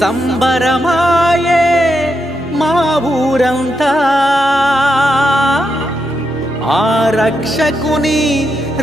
సంబరమాయే మా ఊరంతా ఆ రక్షకుని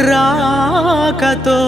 రాకతో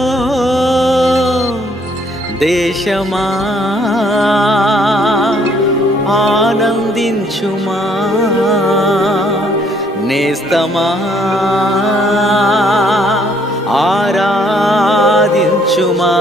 దేశమా ఆనందించుమా నేస్తమా ఆరాధించుమా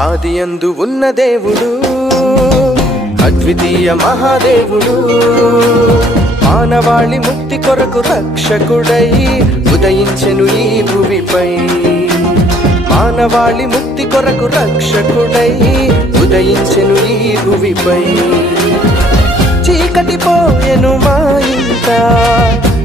ఆదియందు ఉన్న దేవుడు అద్వితీయ మహాదేవుడు మానవాళి ముక్తి కొరకు రక్షకుడై ఉదయించెను ఈ భూమిపై మానవాళి ముక్తి కొరకు రక్షకుడై ఉదయించెను ఈ భూమిపై చీకటి పోయెను మా ఇంట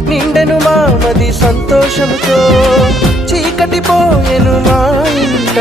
నిండెను మా మది సంతోషముతో చీకటి పోయెను మా ఇంట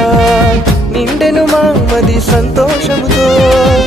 నిండెను మా మది సంతోషముతో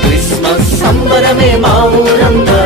క్రిస్మస్ సంబరమే మా ఊరంతా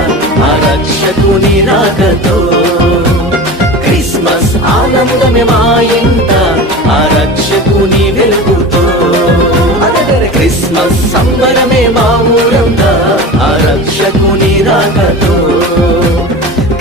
ఆ రక్షకుని రాకతో క్రిస్మస్ ఆనందమే మా ఇంట ఆ రక్షకుని వెలుగుతో క్రిస్మస్ సంబరమే మా ఊరంతా ఆ రక్షకుని రాకతో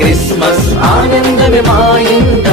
క్రిస్మస్ ఆనందమే మా ఇంట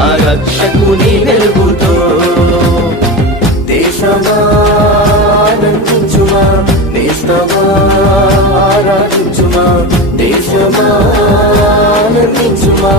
ఆ రక్షకుని వెలుగుతో దేశమా ఆనందించుమా నేస్తమా ఆరాధించుమా దేశమా ఆనందించుమా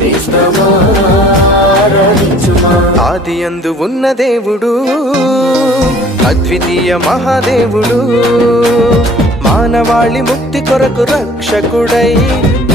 నేస్తమా ఆరాధించుమా ఆదియందు ఉన్న దేవుడు అద్వితీయ మహాదేవుడు మానవాళి ముక్తి కొరకు రక్షకుడై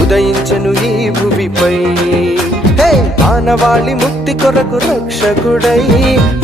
ఉదయించెను ఈ భూమిపై మానవాళి ముక్తి కొరకు రక్షకుడై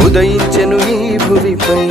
ఉదయించెను ఈ భూమిపై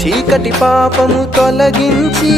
చీకటి పాపము తొలగించి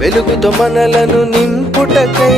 వెలుగుతో మనలను నింపుటకై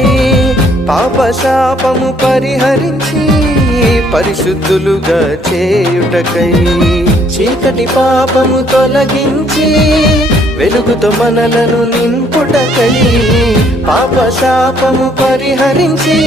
పాప శాపము పరిహరించి పరిశుద్ధులుగా చేయుటకై చీకటి పాపము తొలగించి వెలుగుతో మనలను నింపుటకై పాప శాపము పరిహరించి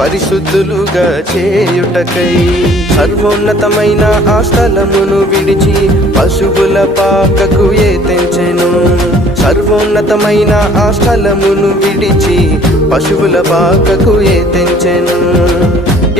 పరిశుద్ధులుగా చేయుటకై సర్వోన్నతమైన ఆ స్థలమును విడిచి పశువుల పాకకు తెంచెను సర్వోన్నతమైన ఆ స్థలమును విడిచి పశువుల పాకకు తెంచెను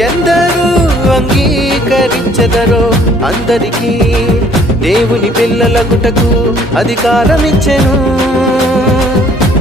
ఎందరూ అంగీకరించెదరో అందరికీ దేవుని పిల్లలగుటకు అధికారమిచ్చెను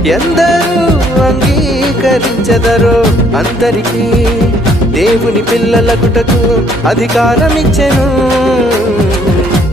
ఎందరూ అంగీకరించెదరో అందరికీ దేవుని పిల్లలగుటకు అధికారమిచ్చెను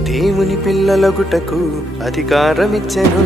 దేవుని పిల్లలగుటకు అధికారమిచ్చెను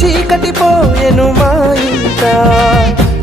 చీకటి పోయెను మా ఇంట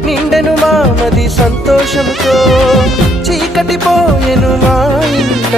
నిండెను మా మది సంతోషముతో చీకటి పోయెను మా ఇంట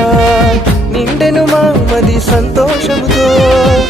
నిండెను మా మది సంతోషముతో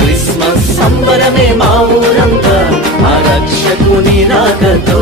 క్రిస్మస్ సంబరమే మా ఊరంతా ఆ రక్షకుని రాకతో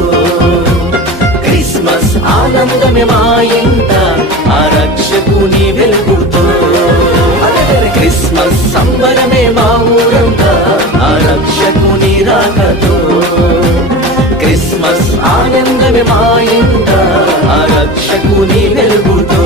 క్రిస్మస్ ఆనందమే మా ఇంట ఆ రక్షకుని వెలుగుతో క్రిస్మస్ సంబరమే మా ఊరంతా ఆ రక్షకుని రాకతో క్రిస్మస్ ఆనందమే మా ఇంట ఆ రక్షకుని వెలుగుతో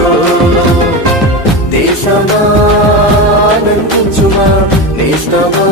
దేశమా ఆనందించుమా నేస్తమా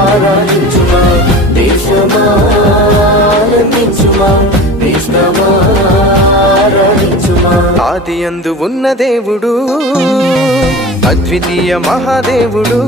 ఆరాధించుమా దేశమా ఆనందించుమా నేస్తమా ఆదియందు ఉన్న దేవుడు అద్వితీయ మహాదేవుడు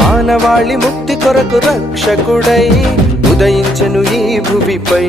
మానవాళి ముక్తి కొరకు రక్షకుడై ఉదయించెను ఈ భువిపై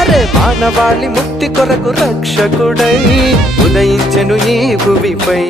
అరే మానవాళి ముక్తి కొరకు రక్షకుడై ఉదయించెను ఈ భువిపై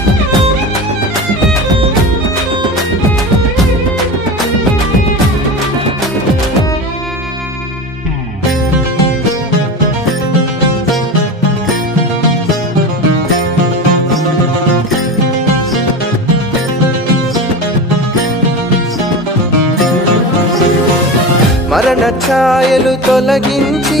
మరణ ఛాయలు తొలగించి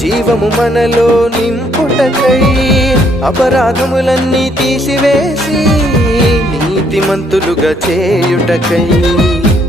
జీవము మనలో నింపుటకై అపరాధములన్నీ తీసివేసి నీతిమంతులుగా చేయుటకై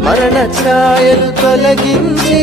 మరణ ఛాయలు తొలగించి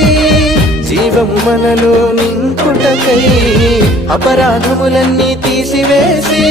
జీవము మనలో నింపుటకై అపరాధములన్నీ తీసివేసి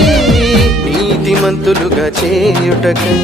నీతిమంతులుగా చేయుటకై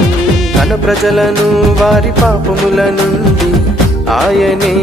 తన ప్రజలను వారి పాపముల నుండి ఆయనే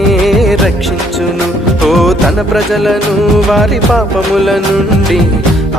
రక్షించును ఓ తన ప్రజలను వారి పాపముల నుండి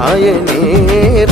ఆయనే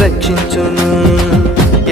రక్షించును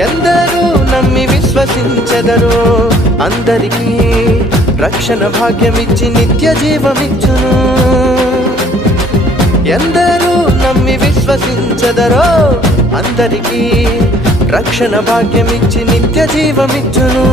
ఎందరూ నమ్మి విశ్వసించెదరో అందరికీ రక్షణ భాగ్యమిచ్చి నిత్య జీవమిచ్చును ఎందరూ నమ్మి విశ్వసించెదరో అందరికీ రక్షణ భాగ్యమిచ్చి నిత్య జీవమిచ్చును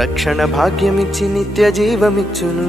రక్షణ భాగ్యమిచ్చి నిత్య జీవమిచ్చును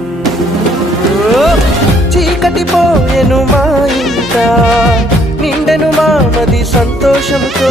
చీకటి పోయెను మా ఇంట నిండెను మా మది సంతోషంతో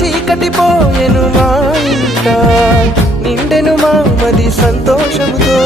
చీకటి పోయెను మా ఇంట నిండెను మా మది సంతోషంతో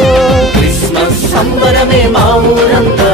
క్రిస్మస్ సంబరమే మా ఊరంతా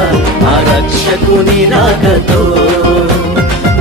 ఆ రక్షకుని రాకతో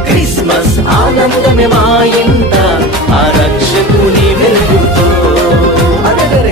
క్రిస్మస్ ఆనందమే మా ఇంట ఆ రక్షకుని వెలుగుతో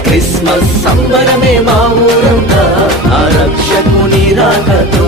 క్రిస్మస్ సంబరమే మా ఊరంతా ఆ రక్షకుని రాకతో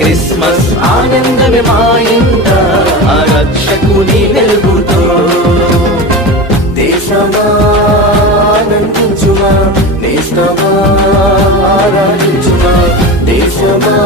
క్రిస్మస్ ఆనందమే మా ఇంట ఆ రక్షకుని వెలుగుతో దేశమా ఆనందించుమా నేస్తమా ఆరాధించుమా దేశమా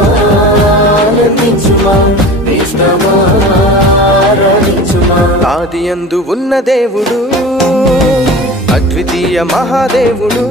ఆనందించుమా నేస్తమా ఆరాధించుమా ఆదియందు ఉన్న దేవుడు అద్వితీయ మహాదేవుడు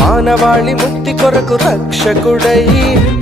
మానవాళి ముక్తి కొరకు రక్షకుడై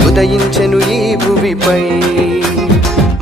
ఉదయించెను ఈ భువిపై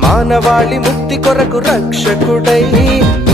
మానవాళి ముక్తి కొరకు రక్షకుడై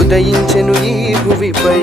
ఉదయించెను ఈ భువిపై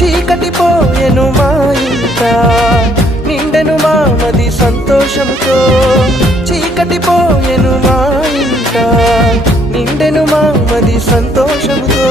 చీకటి పోయెను మా ఇంట నిండెను మా మది సంతోషంతో చీకటి పోయెను మా ఇంట నిండెను మా మది సంతోషంతో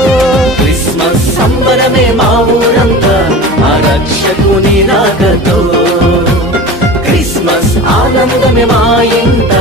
క్రిస్మస్ సంబరమే మా ఊరంతా ఆ రక్షకుని రాకతో క్రిస్మస్ ఆనందమే మా ఇంట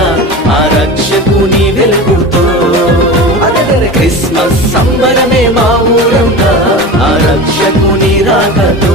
ఆ రక్షకుని వెలుగుతో క్రిస్మస్ సంబరమే మా ఊరంతా ఆ రక్షకుని రాకతో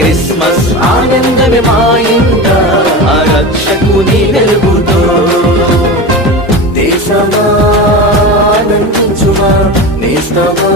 క్రిస్మస్ ఆనందమే మా ఇంట ఆ రక్షకుని వెలుగుతో దేశమా ఆనందించుమా నేస్తమా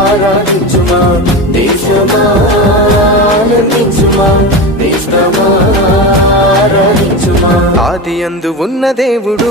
ఆరాధించుమా దేశమా ఆనందించుమా నేస్తమా ఆరాధించుమా ఆదియందు ఉన్న దేవుడు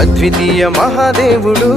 అద్వితీయ మహాదేవుడు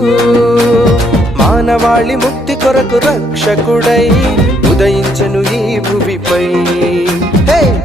మానవాళి ముక్తి కొరకు రక్షకుడై ఉదయించెను ఈ భువిపై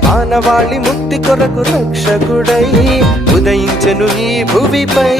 మానవాళి ముక్తి కొరకు రక్షకుడై ఉదయించెను ఈ భువిపై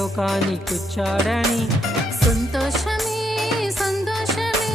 లోకానికొచ్చాడని సంతోషమే సంతోషమే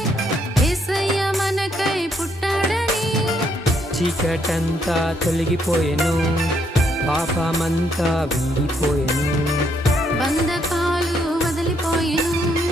యేసయ్య మనకై పుట్టాడని చీకటంతా తొలగిపోయెను పాపమంతా వీడిపోయెను బంధకాలు వదిలిపోయెను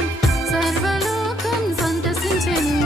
సర్వలోకం సంతసించెను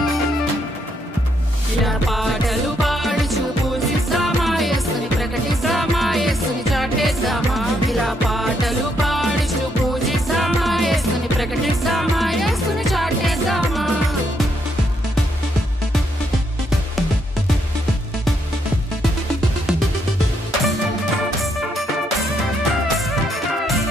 ఇలా పాటలు పాడుచు పూజిస్తామా యేసుని ప్రకటిస్తామా యేసుని చాటేద్దామా ఇలా పాటలు పాడుచు పూజిస్తామా యేసుని ప్రకటిస్తామా యేసుని చాటేద్దామా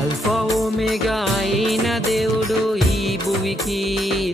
అల్ఫా ఓమేగా అయిన దేవుడు ఈ భూమికి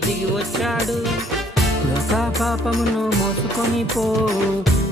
దిగి వచ్చాడు లోక పాపమును మోసుకొని పోవు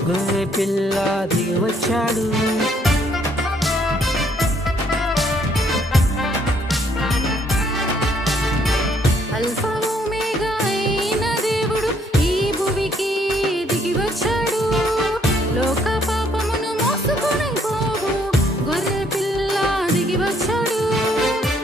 గొర్రె పిల్ల దిగి వచ్చాడు అల్ఫా ఓమేగా అయిన దేవుడు ఈ భూమికి దిగి వచ్చాడు లోక పాపమును మోసుకొని పోవు గొర్రె పిల్ల దిగి వచ్చాడు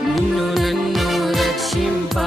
నిన్ను నన్ను రక్షింప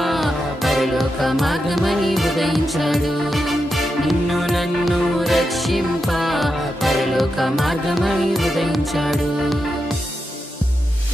పరలోక మార్గమని ఉదయించాడు నిన్ను నన్ను రక్షింప పరలోక మార్గమని ఉదయించాడు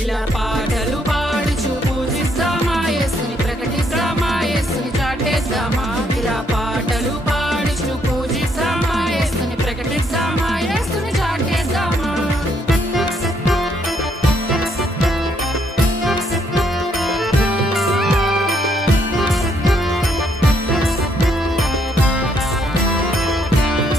ఇలా పాటలు పాడుచు పూజిస్తామా యేసుని ప్రకటిస్తామా యేసుని చాటేద్దామా ఇలా పాటలు పాడుచు పూజిస్తామా యేసుని ప్రకటిస్తామా యేసుని చాటేద్దామా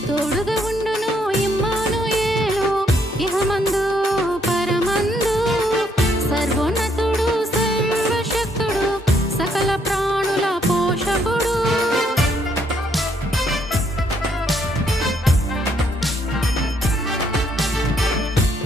తోడుగా ఉండును ఇమ్మానుయేలు ఇహమందు పరమందు సర్వోన్నతుడు సర్వశక్తుడు సకల ప్రాణుల పోషకుడు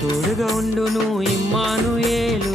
తోడుగా ఉండును ఇమ్మానుయేలు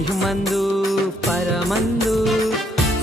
ఇహమందు పరమందు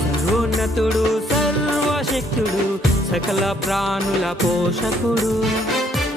సర్వోన్నతుడు సర్వశక్తుడు సకల ప్రాణుల పోషకుడు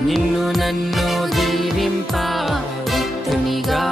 నిన్ను నన్ను దీవింప రిక్తునిగా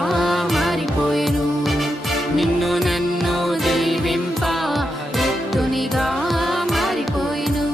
మారిపోయెను నిన్ను నన్ను దీవింప రిక్తునిగా మారిపోయెను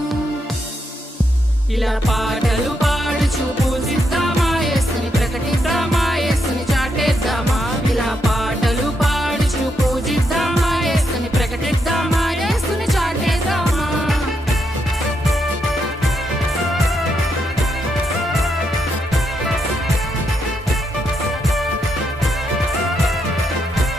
ఇలా పాటలు పాడుచు పూజిస్తామా యేసుని ప్రకటిస్తామా యేసుని చాటేద్దామా ఇలా పాటలు పాడుచు పూజిస్తామా యేసుని ప్రకటిస్తామా యేసుని చాటేద్దామా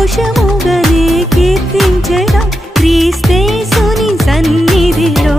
సంతోషముగనే కీర్తించెదా క్రీస్తేసుని సన్నిధిలో.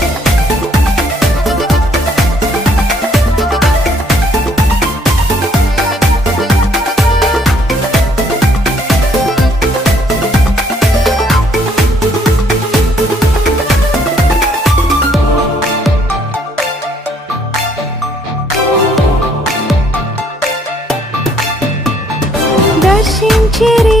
దర్శించిరి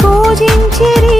పూజించిరి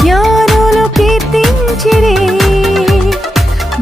జ్ఞానులు కీర్తించిరి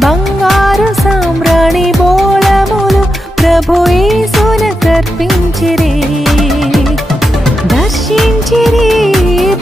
బంగారు సామ్రాణి బోళములు ప్రభు యేసును కర్పించిరి. దర్శించిరి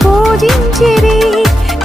పూజించిరి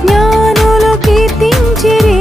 జ్ఞానులు కీర్తించిరి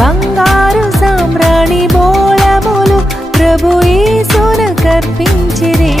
బంగారు సామ్రాణి బోళములు ప్రభు యేసును కర్పించిరి.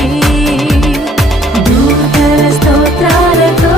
స్తోత్రాలతో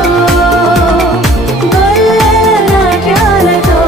గొల్లల నాట్యాలతో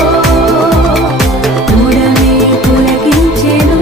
ఉడమి పులకించెను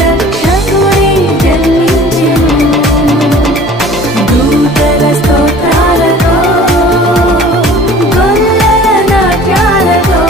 రక్షకుడే జన్మించెను. దూతల స్తోత్రాలతో గొల్లల నాట్యాలతో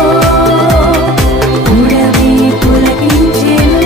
ఉడమి పులకించెను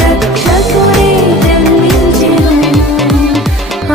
రక్షకుడే జన్మించెను.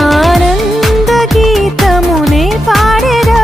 ఆనంద గీతమునే పాడెదా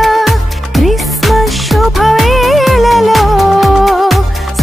క్రిస్మస్ శుభవేళలో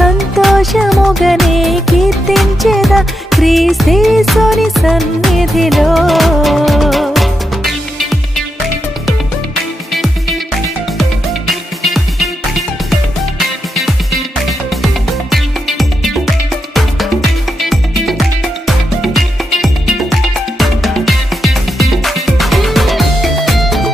సంతోషముగనే కీర్తించెదా క్రీస్తేసుని సన్నిధిలో.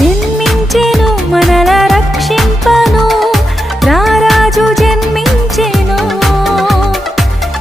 జన్మించెను మనల రక్షింపను రారాజు జన్మించెను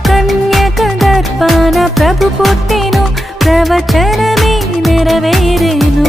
కన్యక గర్భాన ప్రభు పుట్టెను ప్రవచనమే నెరవేరెను.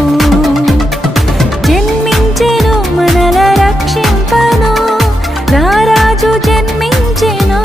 జన్మించెను మనల రక్షింపను రారాజు జన్మించెను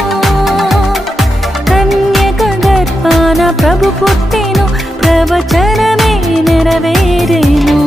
కన్యక గర్భాన ప్రభు పుట్టెను ప్రవచనమే నెరవేరెను.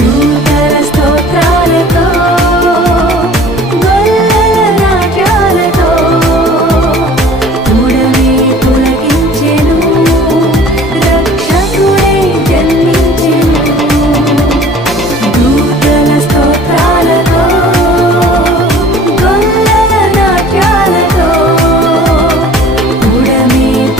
దూతల స్తోత్రాలతో గొల్లల నాట్యాలతో ఉడమి పులకించెను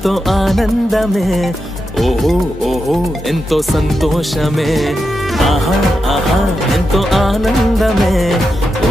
ఎంతో ఆనందమే, ఓహో ఓహో ఎంతో సంతోషమే, ఆహా ఆహా ఎంతో ఆనందమే,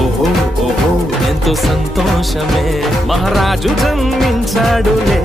ఓహో ఓహో ఎంతో సంతోషమే. మహారాజు జన్మించాడులే,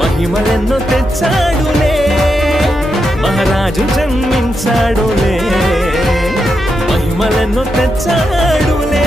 మహిమలెన్నో తెచ్చాడులే, మహారాజు జన్మించాడులే, మహిమలెన్నో తెచ్చాడులే.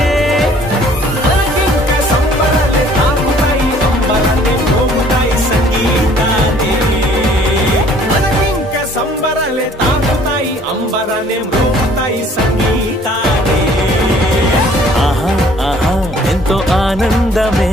ఆహా ఆహా ఎంతో ఆనందమే,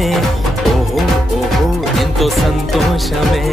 ఓహో ఓహో ఎంతో సంతోషమే,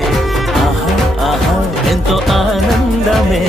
ఆహా ఆహా ఎంతో ఆనందమే,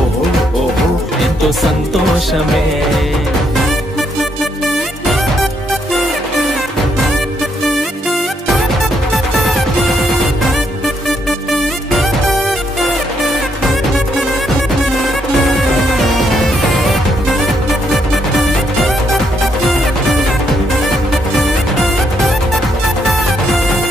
ఓహో ఓహో ఎంతో సంతోషమే.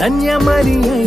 ధన్యమరియే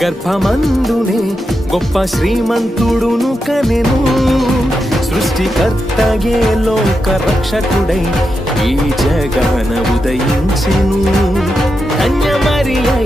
గర్భమందునే గొప్ప శ్రీమంతుడును కనెను, సృష్టికర్తయే లోక రక్షకుడై ఈ జగన ఉదయించెను. ధన్యమరియే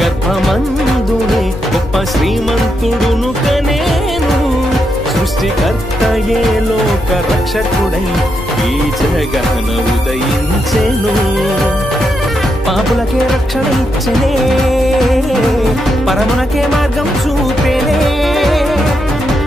గర్భమందునే గొప్ప శ్రీమంతుడును కనెను, సృష్టికర్తయే లోక రక్షకుడై ఈ జగన ఉదయించెను. పాపులకే రక్షణ ఇచ్చనే, పరమునకే మార్గం చూపేనే,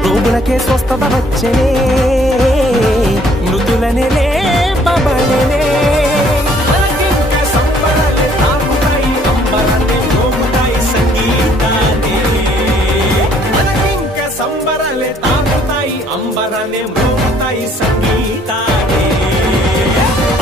రోగులకే స్వస్థత వచ్చనే, మృతులనే లేపబడనే.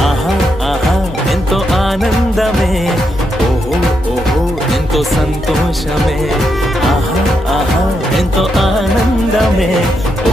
ఆహా ఆహా ఎంతో ఆనందమే, ఓహో ఓహో ఎంతో సంతోషమే, ఆహా ఆహా ఎంతో ఆనందమే,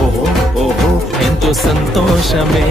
ఓహో ఓహో ఎంతో సంతోషమే.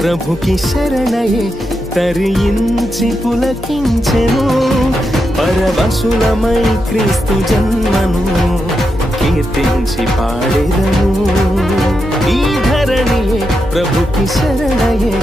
ప్రభుకి శరణయే తరించి పులకించెను, పరవశులమై క్రీస్తు జన్మను కీర్తించి పాడెదము. ఈ ధరణియే ప్రభుకి శరణయే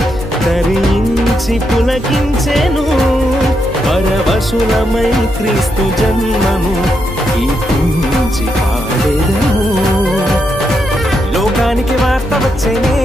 తరించి పులకించెను, పరవశులమై క్రీస్తు జన్మను కీర్తించి పాడెదము. లోకానికి వార్త వచ్చేనే,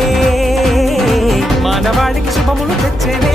మానవాళికి శుభములు తెచ్చేనే,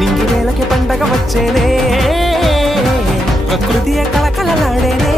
నింగి నేలకి పండగ వచ్చేనే, ప్రకృతి కళకళలాడేనే.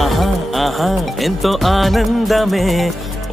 ఆహా ఆహా ఎంతో ఆనందమే,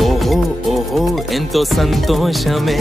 ఓహో ఓహో ఎంతో సంతోషమే,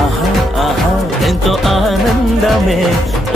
ఆహా ఆహా ఎంతో ఆనందమే,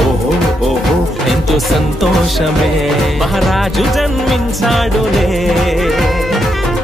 ఓహో ఓహో ఎంతో సంతోషమే. మహారాజు జన్మించాడులే,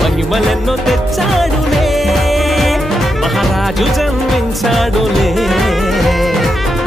మహిమలెన్నో తెచ్చాడులే, మహారాజు జన్మించాడులే,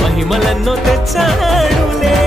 మహిమలెన్నో తెచ్చాడులే.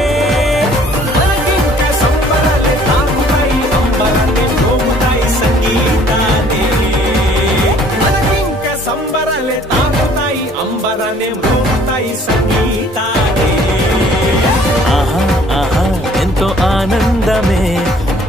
ఆహా ఆహా ఎంతో ఆనందమే,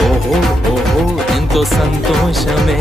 ఓహో ఓహో ఎంతో సంతోషమే,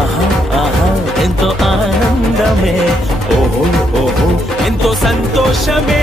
ఆహా ఆహా ఎంతో ఆనందమే, ఓహో ఓహో ఎంతో సంతోషమే.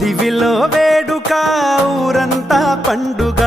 దివిలో వేడుక ఊరంతా పండుగ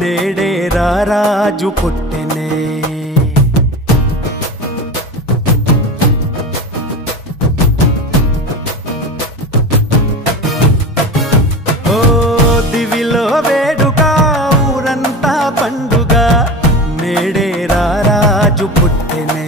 నేడే రారాజు పుట్టెనే. ఓ దివిలో వేడుక ఊరంతా పండుగ నేడే రారాజు పుట్టెనే.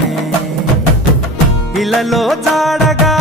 ఇలలో జాడగా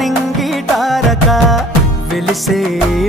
నింగిటారక వెలిసే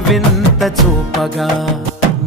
వింత చూపగా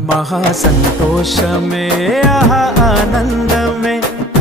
మహా సంతోషమే ఆహా ఆనందమే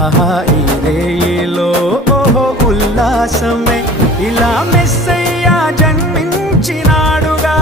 ఆహా ఈ రేయిలో ఓహో ఉల్లాసమే. ఇలా మెస్సయ్యా జన్మించినాడుగా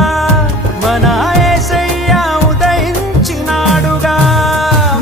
మన యేసయ్యా ఉదయించినాడుగా.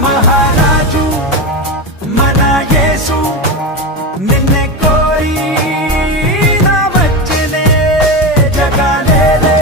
మహారాజు మన యేసు నిన్నే కోరి నా వచ్చెనే జగాలేలే.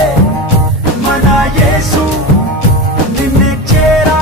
మన యేసు నిన్నే చేరా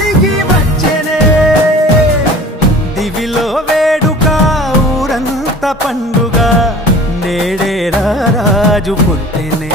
దిగి వచ్చెనే. దివిలో వేడుక ఊరంతా పండుగ నేడే రారాజు పుట్టెనే.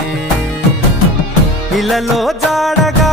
ఇలలో జాడగా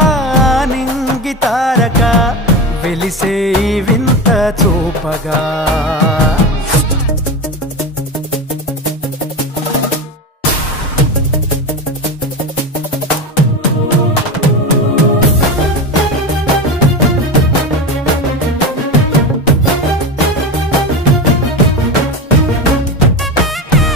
నింగి తారక వెలిసే వింత చూపగా.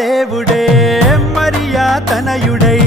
దేవుడే మరియా తనయుడై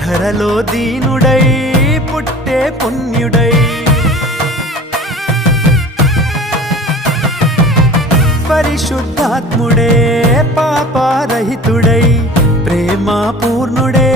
ధరలో దీనుడై పుట్టే పుణ్యుడై. పరిశుద్ధాత్ముడే పాపరహితుడై ప్రేమ పూర్ణుడే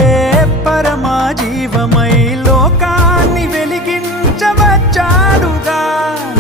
పరమా జీవమై లోకాన్ని వెలిగించవచ్చాడుగా.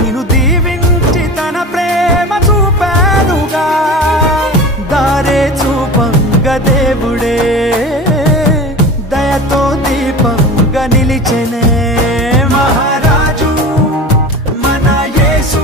నిన్ను దీవించి తన ప్రేమ చూపాడుగా. దారే చూపంగా దేవుడే దయతో దీపంగా నిలిచెనే. మహారాజు మన యేసు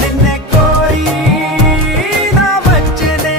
నిన్నే కోరి నా వచ్చెనే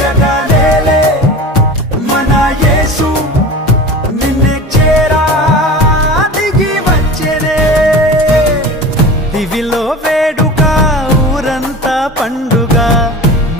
జగాలేలే. మన యేసు నిన్నే చేరా దిగి వచ్చెనే. దివిలో వేడుక ఊరంతా పండుగ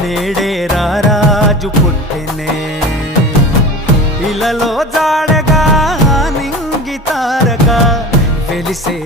నేడే రారాజు పుట్టెనే. ఇలలో జాడగా నింగి తారక వెలిసే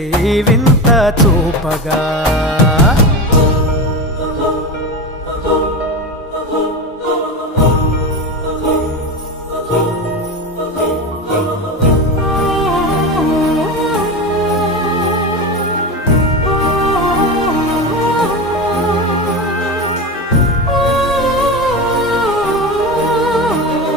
వింత చూపగా.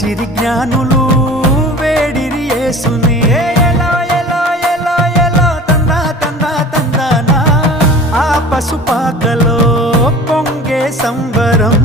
చిరి జ్ఞానులు వేడిరి యేసుని ఎలో ఎలో ఎలో ఎలో తందా తందా తందానా ఆ పసుపాకలో పొంగే సంబరం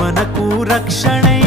మనకు రక్షణై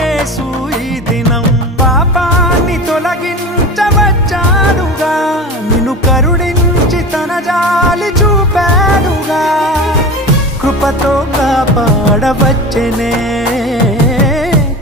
యేసు ఈ దినం పాపాన్ని తొలగించవచ్చాడుగా నిన్ను కరుణించి తన జాలి చూపాడుగా కృపతో కాపాడవచ్చెనే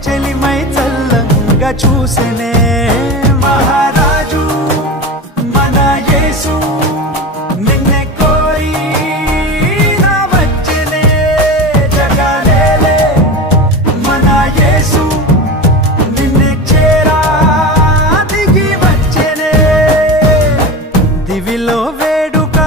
చెలిమై చల్లంగా చూసెనే మహారాజు మన యేసు నిన్నే కోరి నా వచ్చెనే జగలేలే మన యేసు నిన్నే చేరా దిగి వచ్చెనే దివిలో వేడుక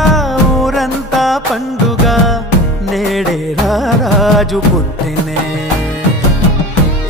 ఊరంతా పండుగ నేడే రాజు పుట్టినే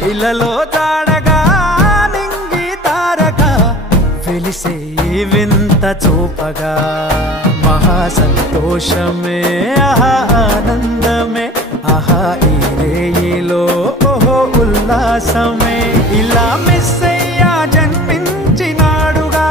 ఇలలో తాడగా నింగి తారక వెలిసే వింత చూపగా మహా సంతోషమే ఆహా ఆనందమే ఆహా ఈ రేయిలో ఓహో ఉల్లాసమే ఇలా మెస్సయ్యా జన్మించినాడుగా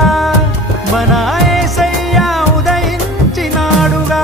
మన యేసయ్యా ఉదయించినాడుగా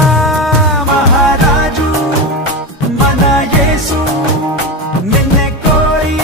మహారాజు మన యేసు నిన్నే కోరి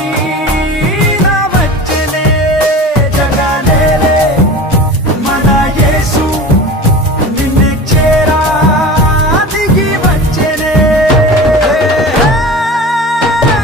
నా వచ్చెనే జగలేలే మన యేసు నిన్నే చేరా దిగి వచ్చెనే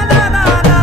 నా నా నా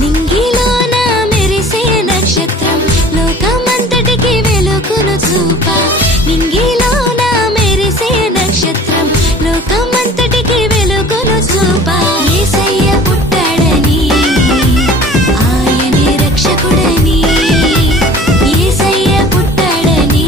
నింగిలోన మెరిసే నక్షత్రం లోకమంతటికి వెలుగును చూప నింగిలోన మెరిసే నక్షత్రం లోకమంతటికి వెలుగును చూప యేసయ్య పుట్టాడని ఆయనే రక్షకుడని యేసయ్య పుట్టాడని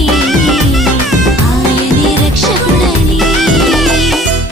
ఆయనే రక్షకుడని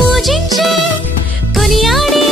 పూజించే కొనియాడి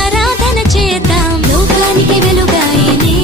ఆరాధన చేద్దాం లోకానికి వెలుగాయనే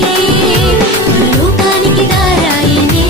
లోకానికి దారాయనే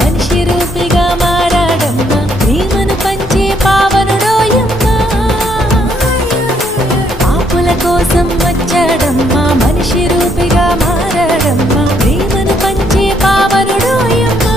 మనిషి రూపిగా మారాడమ్మా ప్రేమను పంచే పావనుడోయమ్మా పాపుల కోసం వచ్చాడమ్మా మనిషి రూపిగా మారాడమ్మా ప్రేమను పంచే పావనుడోయమ్మా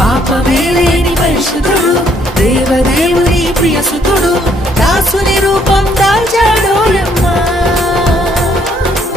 పాపమే లేని పరిశుద్ధుడు దేవదేవుని ప్రియసుతుడు దాసుని రూపం దాల్చాడోయమ్మా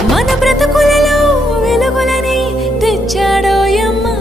మన బ్రతుకులలో వెలుగులని తెచ్చాడోయమ్మా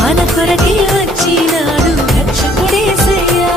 మన కొరకే వచ్చినాడు రక్షకుడేసయ్యా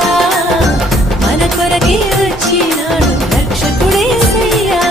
మన కొరకే వచ్చినాడు రక్షకుడేసయ్యా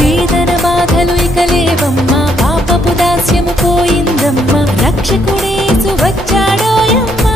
వేదన బాధలు ఇక లేవమ్మా పాపపు దాస్యము పోయిందమ్మా రక్షకుడేసు వచ్చాడోయమ్మా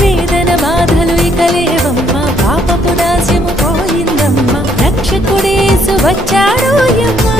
వేదన బాధలు ఇక లేవమ్మా పాపపు దాస్యము పోయిందమ్మా రక్షకుడేసు వచ్చాడోయమ్మా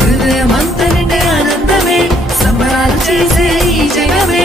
హృదయమంతనిండే ఆనందమే సంబరాలు చేసే ఈ జగమే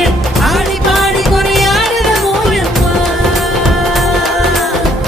ఆడి పాడి కొనియాడదమోయమ్మా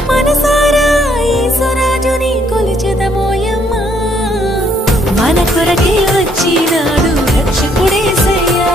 మనసారా యేసురాజుని కొలిచెదమోయమ్మా మన కొరకే వచ్చినాడు రక్షకుడేసయ్యా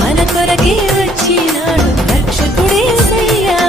మన కొరకే వచ్చినాడు రక్షకుడేసయ్యా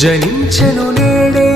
జనించెను నేడే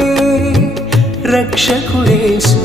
రక్షకుడేసు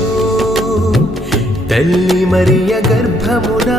తల్లి మరియ గర్భమున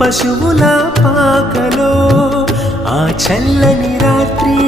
పశువుల పాకలో ఆ చల్లని రాత్రి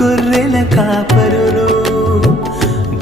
గొర్రెల కాపరులు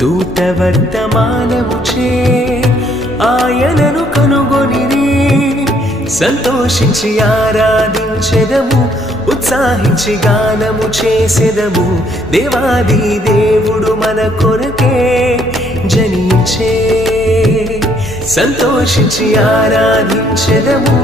దూత వర్తమానముచే ఆయనను కనుగొనిరి సంతోషించి ఆరాధించెదము ఉత్సాహించి గానము చేసెదము దేవాది దేవుడు మన కొరకే జనించే సంతోషించి ఆరాధించెదము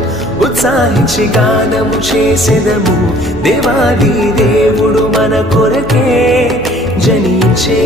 ఉత్సాహించి గానము చేసెదము దేవాది దేవుడు మన కొరకే జనించే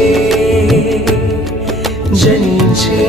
జనించే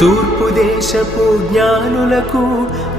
తూర్పు దేశపు జ్ఞానులకు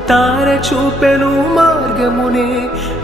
తార చూపెను మార్గ మార్గమునే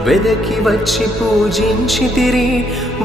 వెదకి వచ్చి పూజించితిరి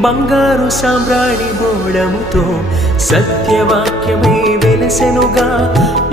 బంగారు సామ్రాణి బోళముతో సత్యవాక్యమే వెలసెనుగా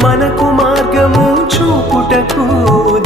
మనకు మార్గము చూపుటకు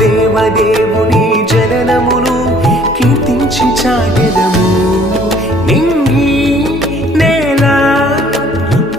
దేవదేవుని జననమును కీర్తించి చాటెదము నింగి నేల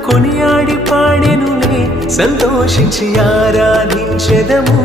కొనియాడి పాడెనులే సంతోషించి ఆరాధించెదము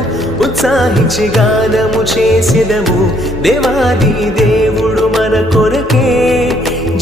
ఉత్సాహించి గానము చేసెదము దేవాది దేవుడు మన కొరకే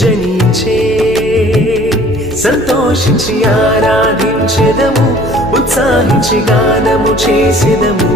జనించే సంతోషించి ఆరాధించెదము ఉత్సాహించి గానము చేసెదము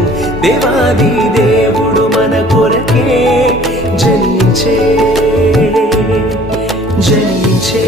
దేవాది దేవుడు మన కొరకే జనించే జనించే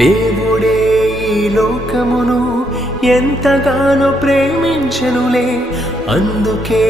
దేవుడే ఈ లోకమును ఎంతగానో ప్రేమించెనులే అందుకే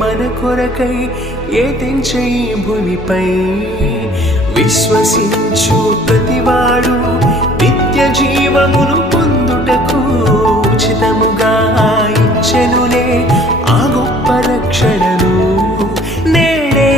మన కొరకై ఏతించే ఈ భూమిపై విశ్వసించు ప్రతివాడు నిత్య జీవమును పొందుటకు ఉచితముగా ఇచ్చెనులే ఆ గొప్ప రక్షణను నేడే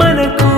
మనకు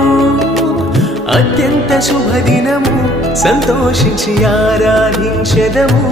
అత్యంత శుభదినము సంతోషించి ఆరాధించెదము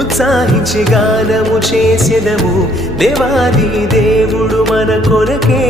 ఉత్సాహించి గానము చేసెదము దేవాది దేవుడు మన కొరకే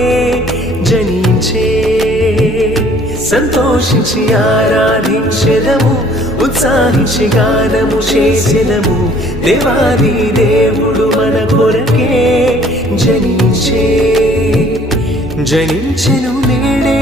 జనించే సంతోషించి ఆరాధించెదము ఉత్సాహించి గానము చేసెదము దేవాది దేవుడు మన కొరకే జనించే జనించెను నేడే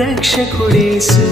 రక్షకుడేసు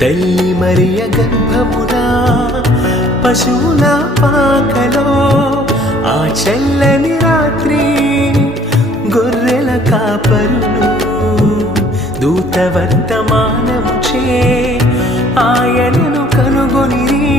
తల్లి మరియ గర్భమున పశువుల పాకలో ఆ చల్లని రాత్రి గొర్రెల కాపరులు దూత వర్తమానముచే ఆయనను కనుగొనిరి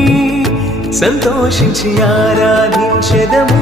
సంతోషించి ఆరాధించెదము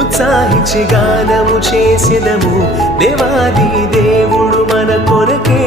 ఉత్సాహించి గానము చేసెదము దేవాది దేవుడు మన కొరకే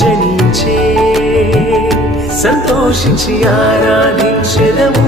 జనించే సంతోషించి ఆరాధించెదము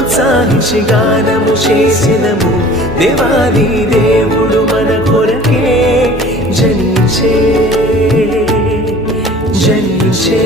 ఉత్సాహించి గానము చేసెదము దేవాది దేవుడు మన కొరకే జనించే జనించే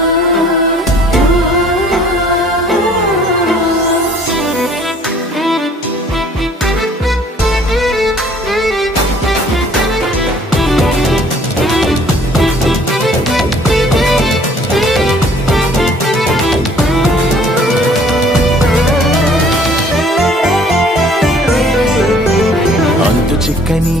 చిక్కని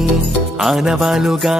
ఆనవాలుగా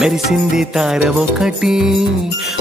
మెరిసింది తార ఒకటి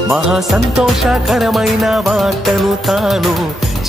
మహా సంతోషకరమైన వార్తను తాను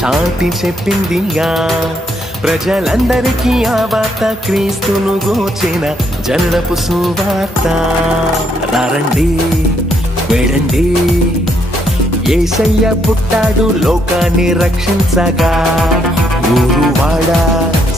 చాటి చెప్పిందిగా ప్రజలందరికీ ఆ వార్త క్రీస్తును గూర్చిన జననపు సువార్త రండి వేడండి యేసయ్య పుట్టాడు లోకాన్ని రక్షించగా ఊరు వాడ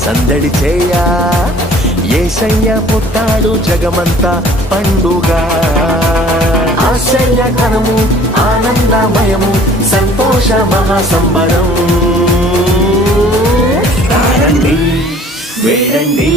సందడి చేయ యేసయ్య పుట్టాడు జగమంతా పండుగ ఆశ్చర్యకరము ఆనందమయము సంతోష మహాసంబరం రండి వేడండి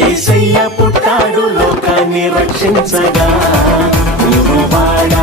యేసయ్య పుట్టాడు లోకాన్ని రక్షించగా ఊరు వాడ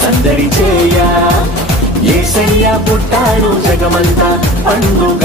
సందడి పుట్టాడు జగమంతా పండుగ.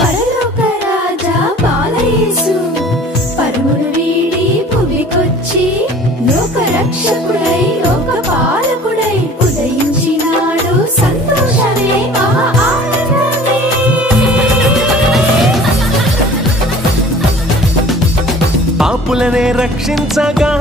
పరలోక రాజా బాలయేసు పరమును వీడి భూమికొచ్చి లోక రక్షకుడై లోక పాలకుడై ఉదయించినాడు. సంతోషమే మహా ఆనందమే. పాపులనే రక్షించగా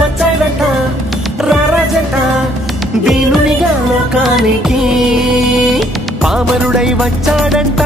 వచ్చాడట రారాజట దీనునిగా లోకానికి. పామరుడై వచ్చాడంట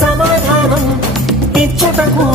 సమాధానం ఇచ్చుటకు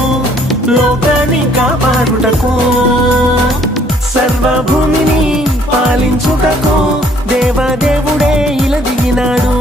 లోకాన్ని కాపాడుటకు. సర్వభూమిని పాలించుటకు దేవాదేవుడే ఇలా దిగినాడు.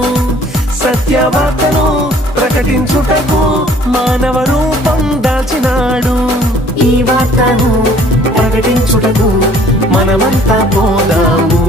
సత్యవార్తను ప్రకటించుటకు మానవ రూపం దాల్చినాడు. ఈ వార్తను ప్రకటించుటకు మనమంతా పోదాము.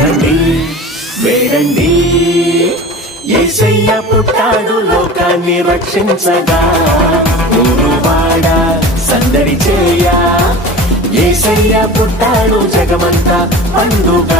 రండి వేడండి యేసయ్య పుట్టాడు లోకాన్ని రక్షించగా. ఊరువాడ సందడి చేయ యేసయ్య పుట్టాడు జగమంతా పండుగ.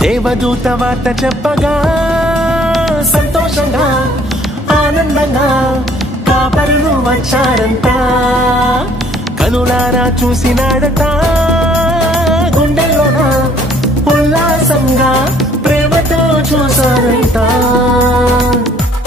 దేవదూత వార్త చెప్పగా సంతోషంగా ఆనందంగా కాపరులు వచ్చారంట. కనులారా చూసినాడట గుండెల్లోన ఉల్లాసంగా ప్రేమతో చూసారంట.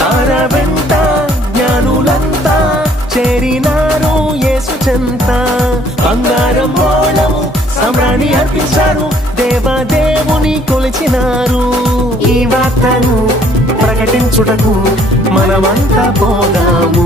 తార వెంట జ్ఞానులంతా చేరినారు యేసు చెంత. బంగారం మోళము సామ్రాణి అర్పించారు దేవదేవుని కొలిచినారు. ఈ వార్తను ప్రకటించుటకు మనమంతా పోదాము.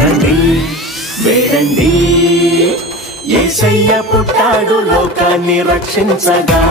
రండి వేడండి యేసయ్య పుట్టాడు లోకాన్ని రక్షించగా.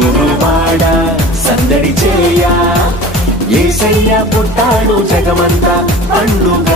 ఊరువాడ సందడి చేయ యేసయ్య పుట్టాడు జగమంతా పండుగ.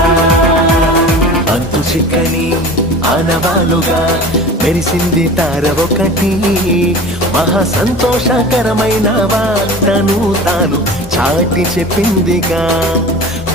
అంతు చిక్కని ఆనవాలుగా మెరిసింది తార ఒకటి. మహా సంతోషకరమైన వార్తను తాను చాటి చెప్పిందిగా.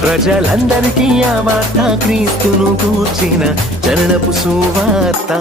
ప్రజలందరికీ ఆ వార్త క్రీస్తును కూర్చిన జననపు సువార్త.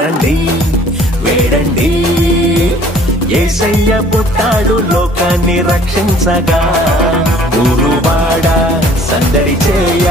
రండి వేడండి యేసయ్య పుట్టాడు లోకాన్ని రక్షించగా. ఊరువాడ సందడి చేయ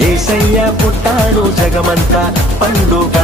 యేసయ్య పుట్టాడు జగమంతా పండుగ.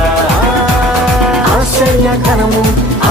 ఆశ్చర్యకరము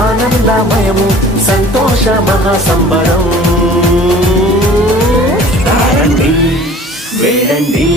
ఆనందమయము సంతోష మహాసంబరం. రండి వేడండి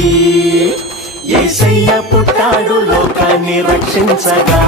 యేసయ్య పుట్టాడు లోకాన్ని రక్షించగా.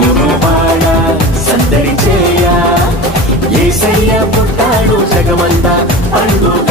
ఊరువాడ సందడి చేయ యేసయ్య పుట్టాడు జగమంతా పండుగ.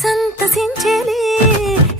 సంతసించేలే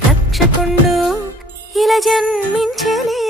రక్షకుండు ఇలా జన్మించేలే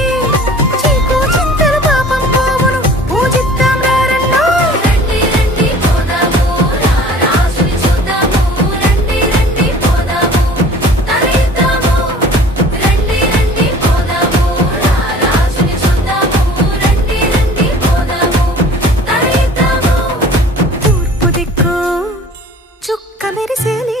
చుక్క మెరిసేలి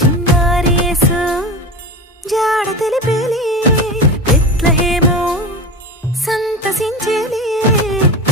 చిన్నారేసు జాడ తెలిపేలి బెత్లెహేము సంతసించేలి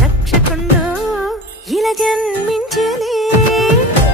రక్షకుండు ఇలా జన్మించేలి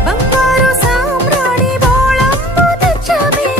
బంగారు సామ్రాణి బోళంబు తెచ్చామే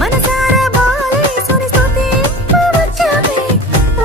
మనసారా బాలేసుని స్తుతింపవచ్చామే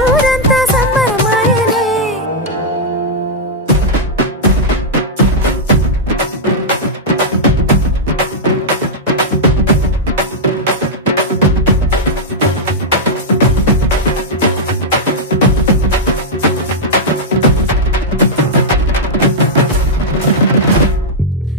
ఊరంతా సంబరమాయలే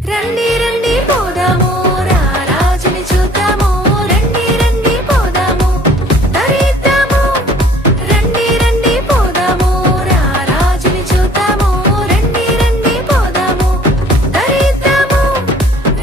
రండి రండి పోదాము రారాజుని చూద్దాము రండి రండి పోదాము ధరిద్దాము రండి రండి పోదాము రారాజుని చూద్దాము రండి రండి పోదాము ధరిద్దాము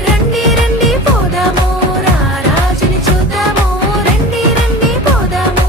రండి రండి పోదాము రారాజుని చూద్దాము రండి రండి పోదాము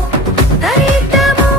ధరిద్దాము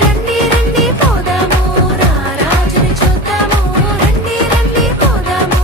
రండి రండి పోదాము రారాజుని చూద్దాము రండి రండి పోదాము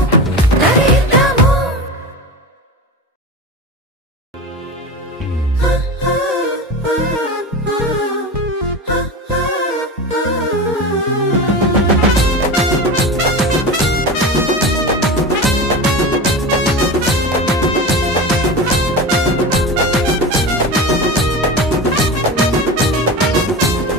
ధరిద్దాము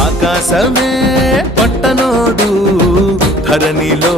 ఆకాశమే పట్టనోడు ధరణిలో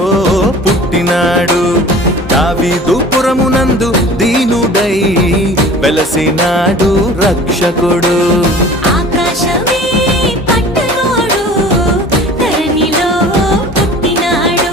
పుట్టినాడు దావీదు పురమునందు దీనుడై వెలసినాడు రక్షకుడు ఆకాశమే పట్టనోడు ధరణిలో పుట్టినాడు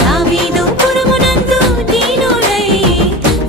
దావీదు పురమునందు దీనుడై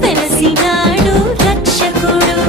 వెలసినాడు రక్షకుడు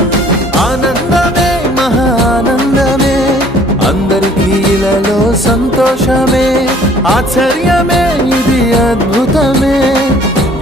ఆనందమే మహానందమే అందరికీ ఇలలో సంతోషమే ఆశ్చర్యమే ఇది అద్భుతమే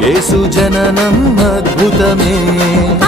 యేసు జననం అద్భుతమే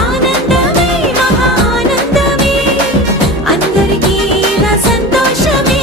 ఆనందమే మహానందమే అందరికీ ఇలా సంతోషమే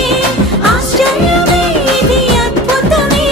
ఆశ్చర్యమే ఇది అద్భుతమే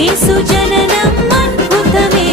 యేసు జననం అద్భుతమే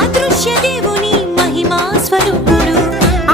అదృశ్య దేవుని మహిమా స్వరూపుడు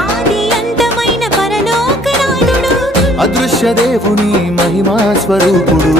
ఆది అంతమైన పరలోకనాథుడు అదృశ్య దేవుని మహిమా స్వరూపుడు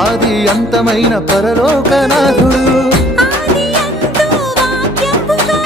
ఆది అంతమైన పరలోకనాథుడు ఆది అంతు వాక్యముగా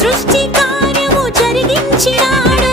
సృష్టి కార్యము జరిగించినాడు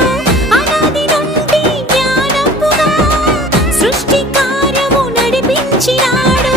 అనాది నుండి జ్ఞానముగా సృష్టి కార్యము నడిపించినాడు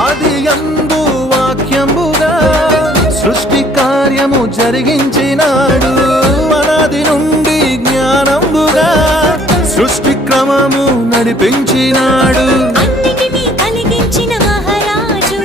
ఆది యందు వాక్యముగా సృష్టి కార్యము జరిగించినాడు అనాది నుండి జ్ఞానముగా సృష్టి క్రమము నడిపించినాడు అన్నిటినీ కలిగించిన మహారాజు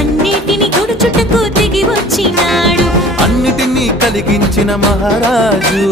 అన్నిటిని గుడుచుటకు దిగి వచ్చినాడు అన్నిటినీ కలిగించిన మహారాజు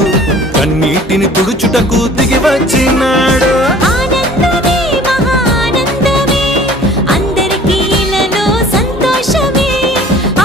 కన్నీటిని తుడుచుటకు దిగి వచ్చినాడు ఆనందమే మహానందమే అందరికీ ఇలలో సంతోషమే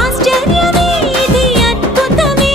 ఆశ్చర్యమే ఇది అద్భుతమే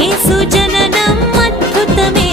యేసు జననం అద్భుతమే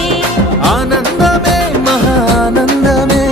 ఆనందమే మహానందమే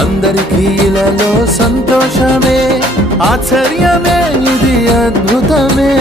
అందరికీ ఇలలో సంతోషమే ఆశ్చర్యమే ఇది అద్భుతమే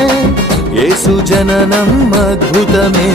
యేసు జననం అద్భుతమే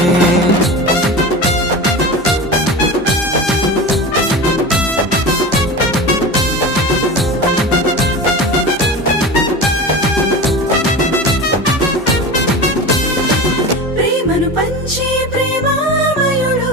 ప్రేమను పంచే ప్రేమామయుడు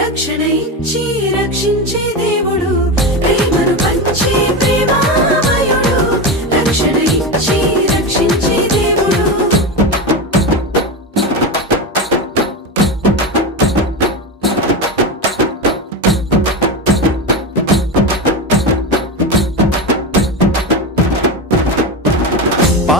రక్షణ ఇచ్చి రక్షించే దేవుడు ప్రేమను పంచే ప్రేమామయుడు రక్షణ ఇచ్చి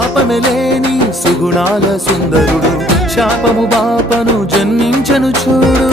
పాపమే లేని సుగుణాల సుందరుడు శాపము బాపను జన్మించను చూడు.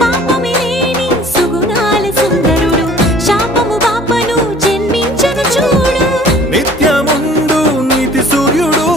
పాపమే లేని సుగుణాల సుందరుడు శాపము బాపను జన్మించను చూడు. నిత్యముందు నీతి సూర్యుడు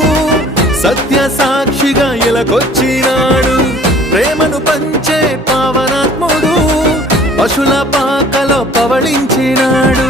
సత్య సాక్షిగా ఇలాకొచ్చినాడు. ప్రేమను పంచే పావనాత్ముడు పశుల పాకలో పవళించినాడు.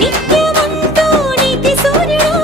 నిత్యముందు నీతి సూర్యుడు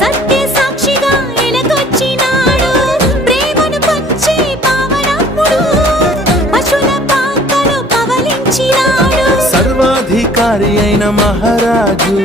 సత్య సాక్షిగా ఇలాకొచ్చినాడు. ప్రేమను పంచే పావనాత్ముడు పశుల పాకలో పవళించినాడు. సర్వాధికారి అయిన మహారాజు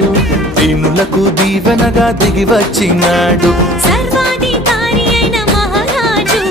దీనులకు దీవెనగా దిగి వచ్చినాడు. సర్వాధికారి అయిన మహారాజు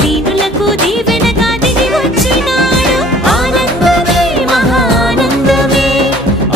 దీనులకు దీవెనగా దిగి వచ్చినాడు. ఆనందమే మహానందమే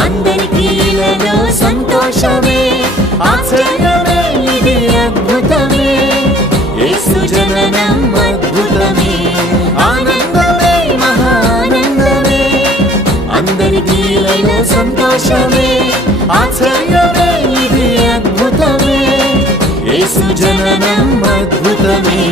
అందరికీ ఇలలో సంతోషమే. ఆశ్చర్యమే ఇది అద్భుతమే యేసు జననం అద్భుతమే. ఆనందమే మహానందమే అందరికీ ఇలలో సంతోషమే. ఆశ్చర్యమే ఇది అద్భుతమే యేసు జననం అద్భుతమే.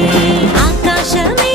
ఆకాశమే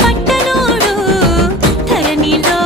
పట్టనోడు ధరణిలో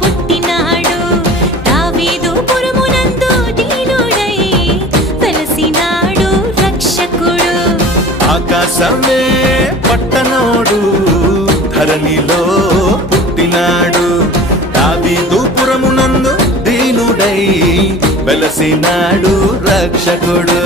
పుట్టినాడు. దావీదు పురమునందు దీనుడై వెలసినాడు రక్షకుడు. ఆకాశమే పట్టనోడు ధరణిలో పుట్టినాడు. దావీదు పురమునందు దీనుడై వెలసినాడు రక్షకుడు.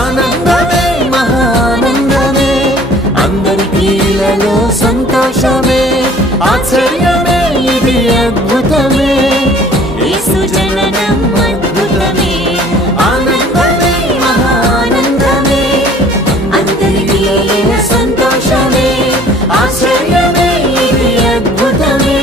ఆనందమే మహానందమే అందరికీ ఇలలో సంతోషమే. ఆశ్చర్యమే ఇది అద్భుతమే యేసు జననం అద్భుతమే. ఆనందమే మహానందమే అందరికీ ఇలలో సంతోషమే. ఆశ్చర్యమే ఇది అద్భుతమే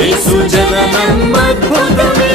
యేసు జననం అద్భుతమే.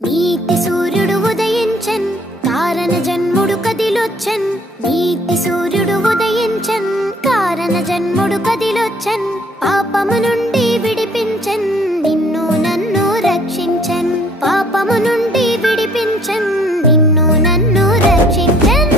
నీతి సూర్యుడు ఉదయించన్ కారణ జన్ముడు కదిలొచ్చన్. నీతి సూర్యుడు ఉదయించన్ కారణ జన్ముడు కదిలొచ్చన్. పాపము నుండి విడిపించన్ నిన్ను నన్ను రక్షించన్. పాపము నుండి విడిపించన్ నిన్ను నన్ను రక్షించన్.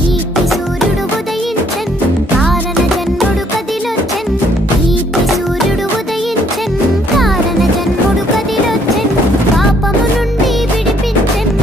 నీతి సూర్యుడు ఉదయించన్ కారణ జన్ముడు కదిలొచ్చన్. నీతి సూర్యుడు ఉదయించన్ కారణ జన్ముడు కదిలొచ్చన్. పాపము నుండి విడిపించన్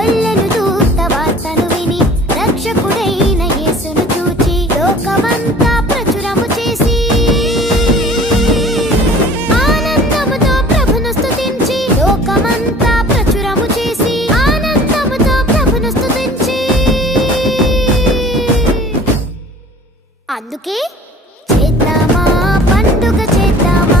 చేద్దామా పండుగ చేద్దామా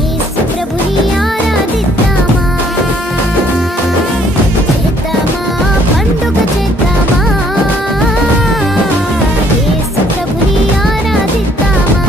యేసు ప్రభుని ఆరాధిద్దామా చేద్దామా పండుగ చేద్దామా యేసు ప్రభుని ఆరాధిద్దామా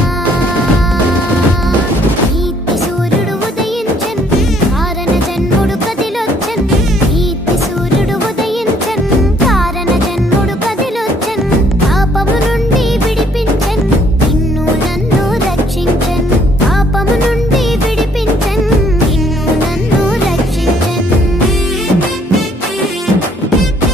నీతి సూర్యుడు ఉదయించెన్ కారణ జన్ముడు కదిలొచ్చెన్ నీతి సూర్యుడు ఉదయించెన్ కారణ జన్ముడు కదిలొచ్చెన్ పాపము నుండి విడిపించెన్ నిన్ను నన్ను రక్షించెన్ పాపము నుండి విడిపించెన్ నిన్ను నన్ను రక్షించెన్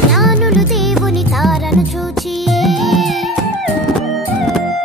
జ్ఞానులు దేవుని తారను చూచి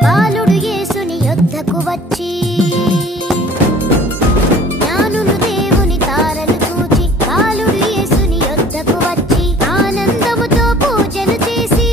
బాలుడు యేసుని యొద్దకు వచ్చి జ్ఞానులు దేవుని తారను చూచి బాలుడు యేసుని యొద్దకు వచ్చి ఆనందముతో పూజలు చేసి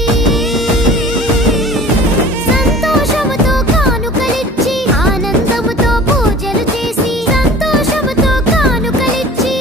సంతోషముతో కానుకలిచ్చి ఆనందముతో పూజలు చేసి సంతోషముతో కానుకలిచ్చి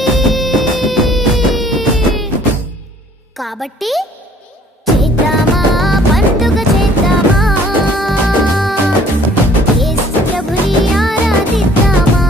కాబట్టి చేద్దామా పండుగ చేద్దామా యేసు ప్రభుని ఆరాధిద్దామా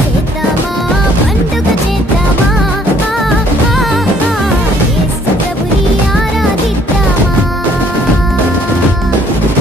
చేద్దామా పండుగ చేద్దామా యేసు ప్రభుని ఆరాధిద్దామా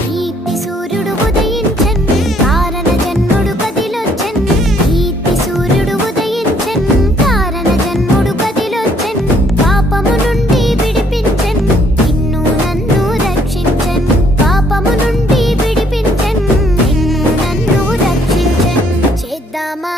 నీతి సూర్యుడు ఉదయించెన్ కారణ జన్ముడు కదిలొచ్చెన్ నీతి సూర్యుడు ఉదయించెన్ కారణ జన్ముడు కదిలొచ్చెన్ పాపము నుండి విడిపించెన్ నిన్ను నన్ను రక్షించెన్ పాపము నుండి విడిపించెన్ నిన్ను నన్ను రక్షించెన్ చేద్దామా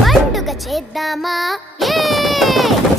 పండుగ చేద్దామా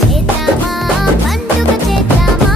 చేద్దామా పండుగ చేద్దామా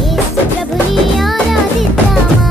యేసు ప్రభుని ఆరాధిద్దామా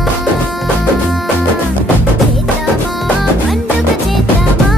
చేద్దామా పండుగ చేద్దామా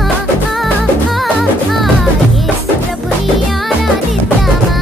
యేసు ప్రభుని ఆరాధిద్దామా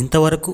ఇంతవరకు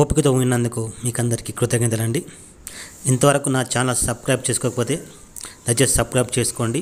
ఓపికతో విన్నందుకు మీకు అందరికీ కృతజ్ఞతలండి. ఇంతవరకు నా ఛానల్ సబ్స్క్రైబ్ చేసుకోకపోతే దయచేసి సబ్స్క్రైబ్ చేసుకోండి,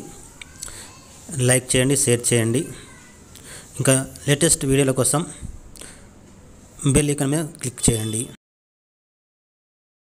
లైక్ చేయండి, షేర్ చేయండి. ఇంకా లేటెస్ట్ వీడియోల కోసం బెల్ ఐకాన్ మీద క్లిక్ చేయండి.